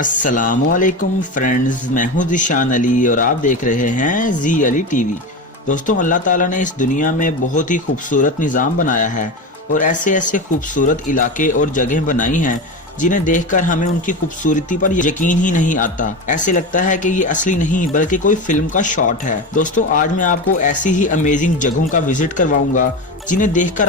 अस्सलामुअलैकुम फ्रेंड्स, मैं हूं ज़िशान अली और आप देख रहे हैं जी अली टीवी। दोस्तों, अल्लाह ताला ने इस दुनिया में बहुत ही खूबसूरत निज़ाम बनाया है और ऐसे ऐसे खूबसूरत इलाके और जगह बनाई हैं जिन्हें देखकर हमें उनकी खूबसूरती पर यकीन ही नहीं आता। ऐसे लगता है कि ये असली नहीं बल्कि कोई फिल्म का शॉट है। दोस्तों, आज मैं आपको ऐसी ही अमेजिंग जगहों का विजिट करवाऊंगा जिन्हें देखकर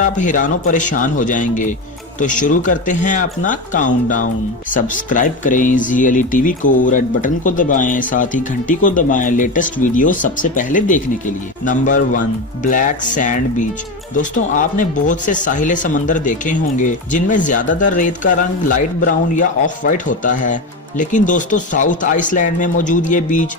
आप हैरानों परेशान हो जाएंगे। तो शुरू करते हैं अपना काउंटडाउन। सब्सक्राइब करें जी अली टीवी को, रेड बटन को दबाएं, साथ ही घंटी को दबाएं लेटेस्ट वीडियो सबसे पहले देखने के लिए। Number 1, black sand beach. दोस्तों, आपने बहुत से साहिल समंदर देखे होंगे जिनमें ज्यादातर रेत का रंग लाइट ब्राउन या ऑफ वाइट होता है, लेकिन दोस्तों साउथ आइसलैंड में मौजूद ये बीच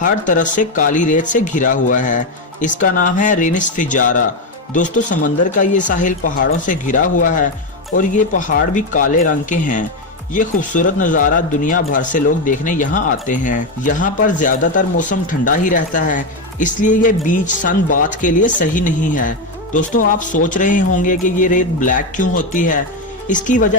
हर तरफ से काली रेत से घिरा हुआ है। इसका नाम है रेनिस फिजारा। दोस्तों, समंदर का ये साहिल पहाड़ों से घिरा हुआ है और ये पहाड़ भी काले रंग के हैं। ये खूबसूरत नज़ारा दुनिया भर से लोग देखने यहाँ आते हैं। यहाँ पर ज्यादातर मौसम ठंडा ही रहता है, इसलिए ये बीच सन बाथ के लिए सही नहीं है। दोस्तों, आप सोच रहे होंगे कि ये रेत ब्लैक क्यों होती है। इसकी वजह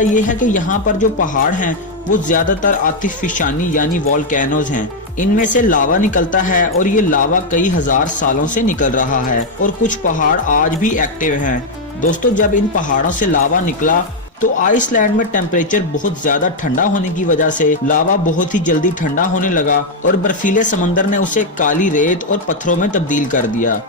यह है कि यहाँ पर जो पहाड़ हैं वो ज्यादातर आतिफिशानी यानी वोल्केनोज हैं। इनमें से लावा निकलता है और ये लावा कई हजार सालों से निकल रहा है और कुछ पहाड़ आज भी एक्टिव हैं। दोस्तों, जब इन पहाड़ों से लावा निकला तो आइसलैंड में टेम्परेचर बहुत ज्यादा ठंडा होने की वजह से लावा बहुत ही जल्दी ठंडा होने लगा और बर्फीले समंदर ने उसे काली रेत और पत्थरों में तब्दील कर दिया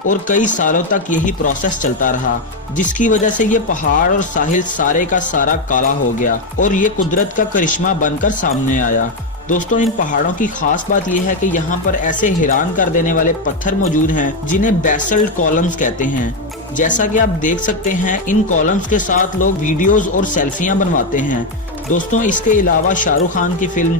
और कई सालों तक यही प्रोसेस चलता रहा, जिसकी वजह से ये पहाड़ और साहिल सारे का सारा काला हो गया और ये कुदरत का करिश्मा बनकर सामने आया। दोस्तों, इन पहाड़ों की खास बात यह है कि यहाँ पर ऐसे हैरान कर देने वाले पत्थर मौजूद हैं जिन्हें बेसल्ट कॉलम्स कहते हैं। जैसा कि आप देख सकते हैं, इन कॉलम्स के साथ लोग वीडियोस और सेल्फियां बनवाते हैं। दोस्तों, इसके अलावा शाहरुख खान की फिल्म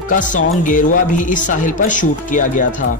का सॉन्ग गेरुआ भी इस साहिल पर शूट किया गया था।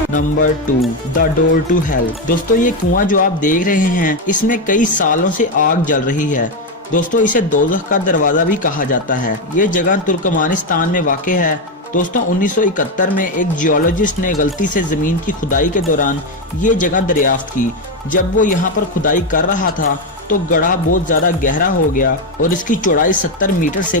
Number 2, the door to hell. दोस्तों, ये कुआं जो आप देख रहे हैं इसमें कई सालों से आग जल रही है। दोस्तों, इसे दोज़ख का दरवाजा भी कहा जाता है। ये जगह तुर्कमानिस्तान में वाक़ है। दोस्तों, 1971 में एक जियोलॉजिस्ट ने गलती से जमीन की खुदाई के दौरान ये जगह दरियाफ्त की। जब वो यहाँ पर खुदाई कर रहा था तो गड्ढा बहुत ज्यादा गहरा हो गया और इसकी चौड़ाई 70 मीटर से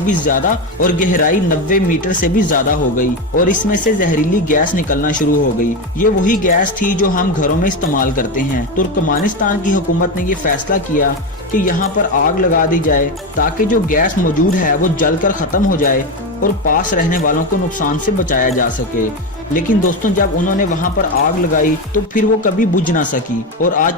भी ज्यादा और गहराई 90 मीटर से भी ज्यादा हो गई और इसमें से जहरीली गैस निकलना शुरू हो गई। ये वही गैस थी जो हम घरों में इस्तेमाल करते हैं। तुर्कमानिस्तान की हुकूमत ने ये फैसला किया कि यहाँ पर आग लगा दी जाए ताकि जो गैस मौजूद है वो जलकर खत्म हो जाए और पास रहने वालों को नुकसान से बचाया जा सके। लेकिन दोस्तों, जब उन्होंने वहां पर आग लगाई तो फिर वो कभी बुझ ना सकी और आज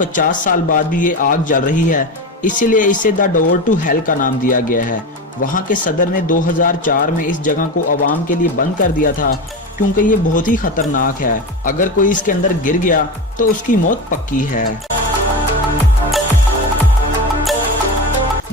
50 साल बाद भी ये आग जल रही है। इसीलिए इसे द डोर टू हेल का नाम दिया गया है। वहां के सदर ने 2004 में इस जगह को आवाम के लिए बंद कर दिया था क्योंकि ये बहुत ही खतरनाक है। अगर कोई इसके अंदर गिर गया तो उसकी मौत पक्की है।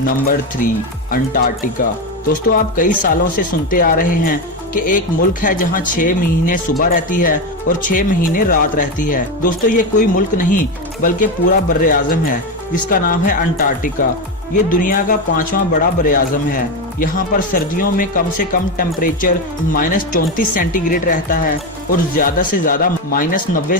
Number 3, Antarctica. दोस्तों, आप कई सालों से सुनते आ रहे हैं कि एक मुल्क है जहां 6 महीने सुबह रहती है और 6 महीने रात रहती है। दोस्तों, ये कोई मुल्क नहीं बल्कि पूरा बर्रे आज़म है जिसका नाम है अंटार्कटिका। ये दुनिया का 5वां बड़ा बर्रे आज़म है। यहाँ पर सर्दियों में कम से कम टेम्परेचर -34 सेंटीग्रेड रहता है और ज्यादा से ज्यादा -90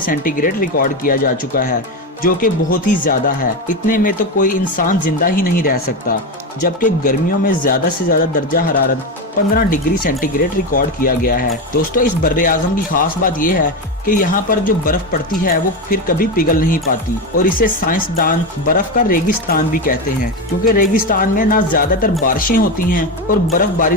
सेंटीग्रेड रिकॉर्ड किया जा चुका है, जो कि बहुत ही ज्यादा है। इतने में तो कोई इंसान जिंदा ही नहीं रह सकता। जबकि गर्मियों में ज्यादा से ज्यादा दर्जा हरारत 15 डिग्री सेंटीग्रेड रिकॉर्ड किया गया है। दोस्तों, इस बर्रे आज़म की खास बात यह है कि यहाँ पर जो बर्फ पड़ती है वो फिर कभी पिघल नहीं पाती और इसे साइंसदान बर्फ का रेगिस्तान भी कहते हैं, क्योंकि रेगिस्तान में ना ज्यादातर बारिशें होती हैं और बर्फबारी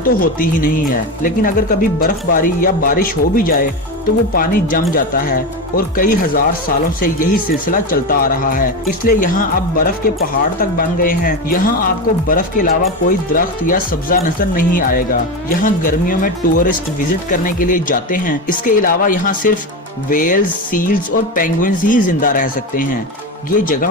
तो होती ही नहीं है। लेकिन अगर कभी बर्फबारी या बारिश हो भी जाए तो वो पानी जम जाता है और कई हजार सालों से यही सिलसिला चलता आ रहा है। इसलिए यहाँ अब बर्फ के पहाड़ तक बन गए हैं। यहाँ आपको बर्फ के अलावा कोई दरख्त या सब्जा नजर नहीं आएगा। यहाँ गर्मियों में टूरिस्ट विजिट करने के लिए जाते हैं। इसके अलावा यहाँ सिर्फ वेल्स, सील्स और पेंगुइन्स ही जिंदा रह सकते हैं। ये जगह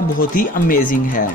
बहुत ही अमेजिंग है।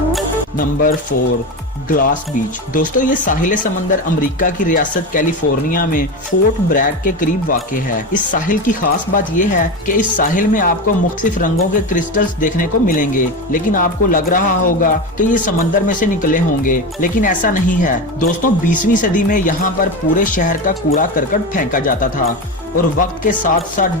नंबर 4, ग्लास बीच। दोस्तों, ये साहिल समंदर अमेरिका की रियासत कैलिफोर्निया में फोर्ट ब्रैग के करीब वाक़ है। इस साहिल की खास बात यह है कि इस साहिल में आपको मुख्तलिफ रंगों के क्रिस्टल्स देखने को मिलेंगे, लेकिन आपको लग रहा होगा कि ये समंदर में से निकले होंगे, लेकिन ऐसा नहीं है। दोस्तों, 20वीं सदी में यहाँ पर पूरे शहर का कूड़ा करकट फेंका जाता था और वक्त के साथ साथ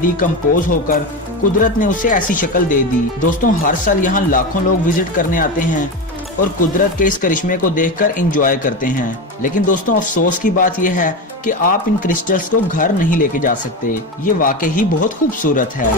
डिकम्पोज होकर कुदरत ने उसे ऐसी शक्ल दे दी। दोस्तों, हर साल यहाँ लाखों लोग विजिट करने आते हैं और कुदरत के इस करिश्मे को देखकर एंजॉय करते हैं। लेकिन दोस्तों अफसोस की बात यह है कि आप इन क्रिस्टल्स को घर नहीं लेके जा सकते। ये वाकई ही बहुत खूबसूरत है।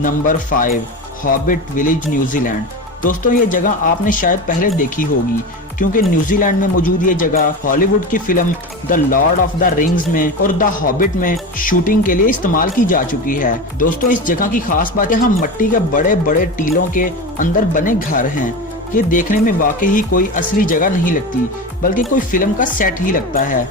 Number 5, hobbit village New Zealand. दोस्तों ये जगह आपने शायद पहले देखी होगी, क्योंकि न्यूजीलैंड में मौजूद ये जगह हॉलीवुड की film the Lord of the rings में और द हॉबिट में शूटिंग के लिए इस्तेमाल की जा चुकी है। दोस्तों इस जगह की खास बात है, यहाँ मट्टी के बड़े बड़े टीलों के अंदर बने घर हैं। ये देखने में वाकई ही कोई असली जगह नहीं लगती, बल्कि कोई फिल्म का सेट ही लगता है।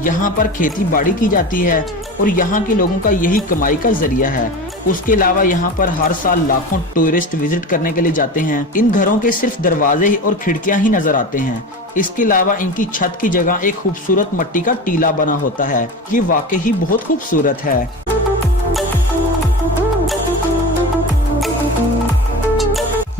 यहाँ पर खेती बाड़ी की जाती है और यहाँ के लोगों का यही कमाई का जरिया है। उसके अलावा यहाँ पर हर साल लाखों टूरिस्ट विजिट करने के लिए जाते हैं। इन घरों के सिर्फ दरवाजे और खिड़कियां ही नजर आते हैं। इसके अलावा इनकी छत की जगह एक खूबसूरत मिट्टी का टीला बना होता है। ये वाकई ही बहुत खूबसूरत है।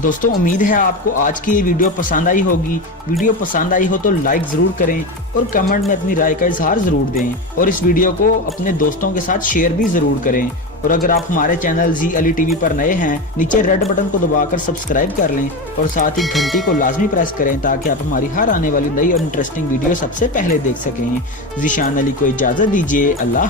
दोस्तों उम्मीद है आपको आज की ये वीडियो पसंद आई होगी। वीडियो पसंद आई हो तो लाइक जरूर करें और कमेंट में अपनी राय का इजहार जरूर दें और इस वीडियो को अपने दोस्तों के साथ शेयर भी जरूर करें। और अगर आप हमारे चैनल जी अली टीवी पर नए हैं, नीचे रेड बटन को दबाकर सब्सक्राइब कर लें और साथ ही घंटी को लाजमी प्रेस करें ताकि आप हमारी हर आने वाली नई और इंटरेस्टिंग वीडियो सबसे पहले देख सकें। ज़ीशान अली को इजाजत दीजिए। अल्लाह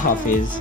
हाफिज।